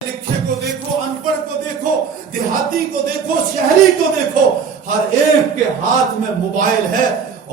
لکھے کو دیکھو، ان پڑھ کو دیکھو، دیہاتی کو دیکھو، شہری کو دیکھو، ہر ایک کے ہاتھ میں موبائل ہے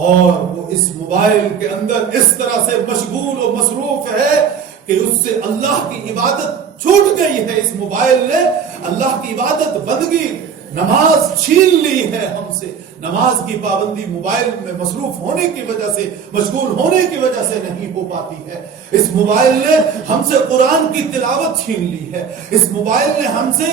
اور وہ اس موبائل کے اندر اس طرح سے مشغول و مصروف ہے کہ اس سے اللہ کی عبادت چھوٹ گئی ہے۔ اس موبائل نے اللہ کی عبادت بندگی، نماز چھین لی ہے ہم سے۔ نماز کی پابندی موبائل میں مصروف ہونے کی وجہ سے، مشغول ہونے کی وجہ سے نہیں ہو پاتی ہے۔ اس موبائل نے ہم سے قرآن کی تلاوت چھین لی ہے۔ اس موبائل نے ہم سے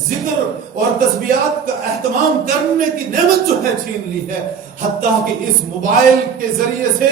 ذکر اور تسبیحات کا اہتمام کرنے کی نعمت جو ہے چھین لی ہے۔ حتیٰ کہ اس موبائل کے ذریعے سے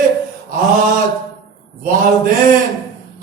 آج والدین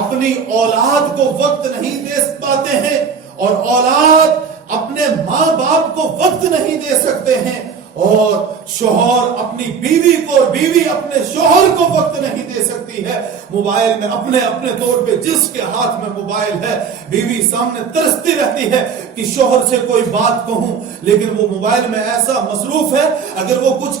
اپنی اولاد کو وقت نہیں دے پاتے ہیں اور اولاد اپنے ماں باپ کو وقت نہیں دے سکتے ہیں، اور شوہر اپنی بیوی کو اور بیوی اپنے شوہر کو وقت نہیں دے سکتی ہے۔ موبائل میں اپنے اپنے طور پہ جس کے ہاتھ میں موبائل ہے، بیوی سامنے ترستی رہتی ہے کہ شوہر سے کوئی بات کہوں، لیکن وہ موبائل میں ایسا مصروف ہے، اگر وہ کچھ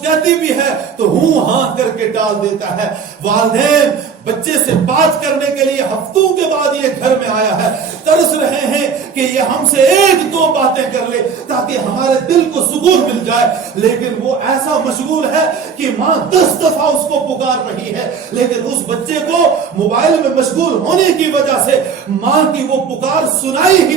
کہتی بھی ہے تو ہوں ہاں کر کے ٹال دیتا ہے۔ والدین بچے سے بات کرنے کے لیے ہفتوں کے بعد یہ گھر میں آیا ہے، ترس رہے ہیں کہ یہ ہم سے ایک دو باتیں کر لے تاکہ ہمارے دل کو سکون مل جائے، لیکن وہ ایسا مشغول ہے کہ ماں 10 دفعہ اس کو پکار رہی ہے، لیکن اس بچے کو موبائل میں مشغول ہونے کی وجہ سے ماں کی وہ پکار سنائی ہی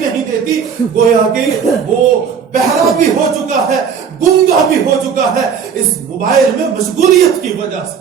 نہیں دیتی، گویا کہ وہ بہرا بھی ہو چکا ہے، گونگا بھی ہو چکا ہے اس موبائل میں مشغولیت کی وجہ سے۔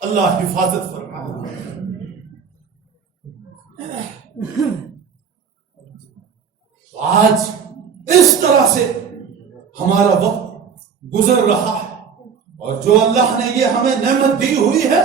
اللہ حفاظت فرمائے۔ آج اس طرح سے ہمارا وقت گزر رہا ہے، اور جو اللہ نے یہ ہمیں نعمت دی ہوئی ہے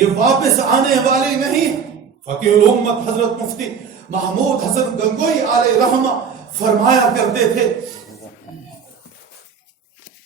یہ واپس آنے والی نہیں۔ فقیہ الامت حضرت مفتی محمود حسن گنگوئی علیہ رحمہ فرمایا کرتے تھے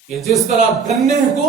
کہ جس طرح گنے کو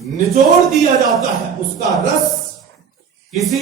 نچوڑ دیا جاتا ہے، اس کا رس کسی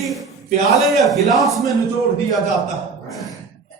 پیالے یا گلاس میں نچوڑ دیا جاتا ہے،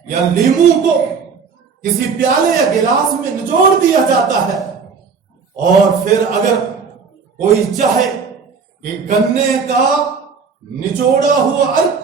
یا لیمو کو کسی پیالے یا گلاس میں نچوڑ دیا جاتا ہے، اور پھر اگر کوئی چاہے کہ گنے کا نچوڑا ہوا عرق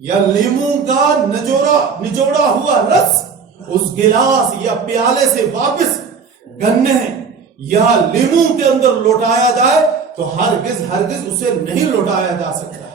یا لیمو کا نچوڑا ہوا رس اس گلاس یا پیالے سے واپس گنے یا لیمو کے اندر لوٹایا جائے تو ہرگز اسے نہیں لوٹایا جا سکتا ہے۔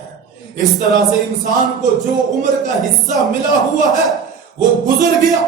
اس طرح سے انسان کو جو عمر کا حصہ ملا ہوا ہے وہ گزر گیا،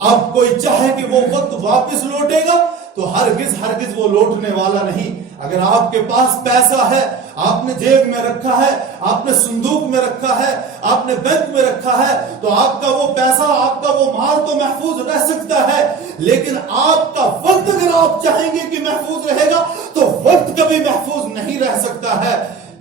اب کوئی چاہے کہ وہ وقت واپس لوٹے گا تو ہرگز وہ لوٹنے والا نہیں۔ اگر آپ کے پاس پیسہ ہے، آپ نے جیب میں رکھا ہے، آپ نے صندوق میں رکھا ہے، آپ نے بینک میں رکھا ہے، تو آپ کا وہ پیسہ، آپ کا وہ مال تو محفوظ رہ سکتا ہے، لیکن آپ کا وقت اگر آپ چاہیں گے کہ محفوظ رہے گا تو وقت کبھی محفوظ نہیں رہ سکتا ہے۔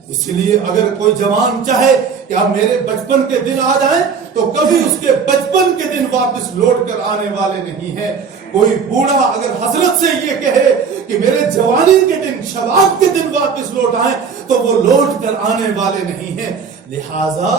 اس لیے اگر کوئی جوان چاہے کہ اب میرے بچپن کے دن آ جائیں تو کبھی اس کے بچپن کے دن واپس لوٹ کر آنے والے نہیں ہیں۔ کوئی بوڑھا اگر حضرت سے یہ کہے کہ میرے جوانی کے دن، شباب کے دن واپس لوٹ آئیں تو وہ لوٹ کر آنے والے نہیں ہیں۔ لہذا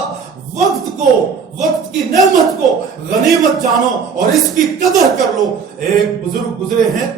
وقت کی نعمت کو غنیمت جانو اور اس کی قدر کر لو۔ ایک بزرگ گزرے ہیں،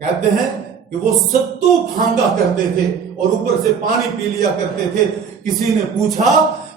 کہتے ہیں کہ وہ ستو پھانگا کرتے تھے اور اوپر سے پانی پی لیا کرتے تھے۔ کسی نے پوچھا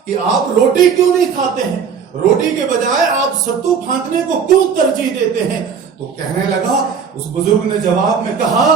کہ آپ روٹی کیوں نہیں کھاتے ہیں، روٹی کے بجائے آپ ستو پھانکنے کو کیوں ترجیح دیتے ہیں؟ تو کہنے لگا، اس بزرگ نے جواب میں کہا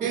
کہ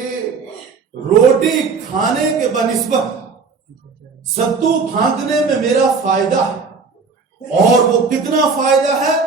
روٹی کھانے کے بنسبت ستو پھانکنے میں میرا فائدہ ہے، اور وہ کتنا فائدہ ہے؟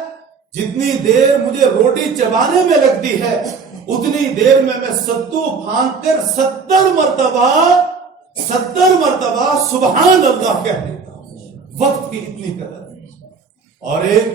جتنی دیر مجھے روٹی چبانے میں لگتی ہے اتنی دیر میں ستو پھانک کر 70 مرتبہ سبحان اللہ کہہ دیتا ہوں۔ وقت کی اتنی قدر ہے۔ اور ایک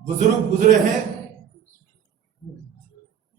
بزرگ گزرے ہیں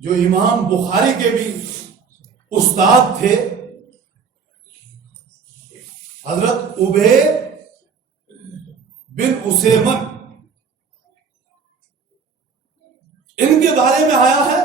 جو امام بخاری کے بھی استاد تھے، حضرت عبید بن اسیمن۔ ان کے بارے میں آیا ہے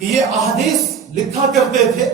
کہ یہ احادیث لکھا کرتے تھے،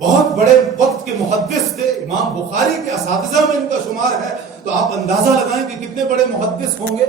بہت بڑے وقت کے محدث تھے، امام بخاری کے اساتذہ میں ان کا شمار ہے، تو آپ اندازہ لگائیں کہ کتنے بڑے محدث ہوں گے۔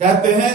کہتے ہیں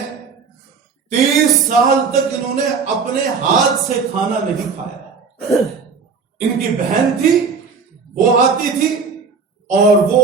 30 سال تک انہوں نے اپنے ہاتھ سے کھانا نہیں کھایا۔ ان کی بہن تھی، وہ آتی تھی اور وہ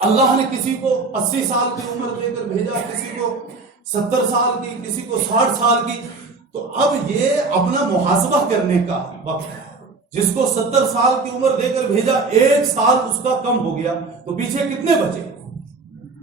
اللہ نے کسی کو 80 سال کی عمر دے کر بھیجا، کسی کو 70 سال کی، کسی کو 60 سال کی. تو اب یہ اپنا محاسبہ کرنے کا وقت ہے. جس کو 70 سال کی عمر دے کر بھیجا، 1 سال اس کا کم ہو گیا، تو پیچھے کتنے بچے؟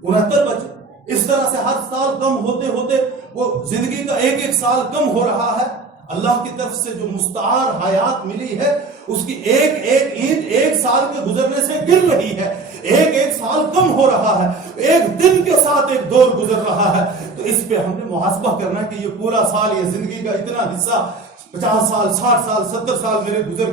69 بچے. اس طرح سے ہر سال کم ہوتے ہوتے وہ زندگی کا 1 سال کم ہو رہا ہے. اللہ کی طرف سے جو مستعار حیات ملی ہے، اس کی ایک اینٹ 1 سال کے گزرنے سے گر رہی ہے. 1 سال کم ہو رہا ہے، 1 دن کے ساتھ 1 دور گزر رہا ہے. تو اس پہ ہم نے محاسبہ کرنا کہ یہ پورا سال، یہ زندگی کا اتنا حصہ، 50 سال، 60 سال، 70 سال میرے گزر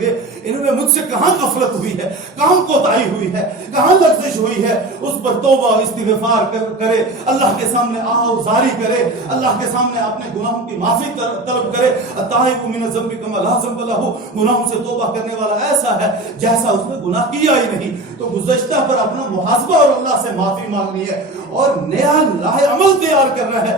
گئے، ان میں مجھ سے کہاں غفلت ہوئی ہے، کہاں کوتاہی ہوئی ہے، کہاں لغزش ہوئی ہے. اس پر توبہ استغفار کرے، اللہ کے سامنے آہوزاری کرے، اللہ کے سامنے اپنے گناہوں کی معافی طلب کرے. التائب من الذنب کمن لا ذنب له، گناہوں سے توبہ کرنے والا ایسا ہے جیسا اس نے گناہ کیا ہی نہیں. تو گزشتہ پر اپنا محاسبہ اور اللہ سے معافی مانگنی ہے، اور نیا لاہ عمل تیار کرنا ہے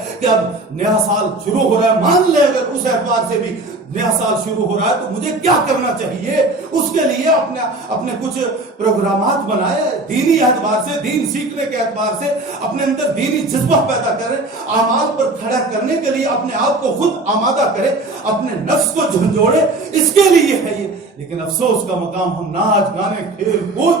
کہ اب نیا سال شروع ہو رہا ہے. مان لے اگر اس اعتبار سے بھی نیا سال شروع ہو رہا ہے تو مجھے کیا کرنا چاہیے. اس کے لیے اپنے کچھ پروگرامات بنائے، دینی اعتبار سے، دین سیکھنے کے اعتبار سے اپنے اندر دینی جذبہ پیدا کرے، اعمال پر کھڑا کرنے کے لیے اپنے آپ کو خود آمادہ کرے، اپنے نفس کو جھنجھوڑے. اس کے لیے ہے یہ. لیکن افسوس کا مقام، ہم ناچ گانے، کھیل کود،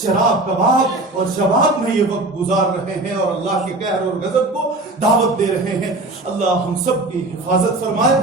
شراب کباب اور شباب میں یہ وقت گزار رہے ہیں اور اللہ کے قہر اور غضب کو دعوت دے رہے ہیں. اللہ ہم سب کی حفاظت فرمائے.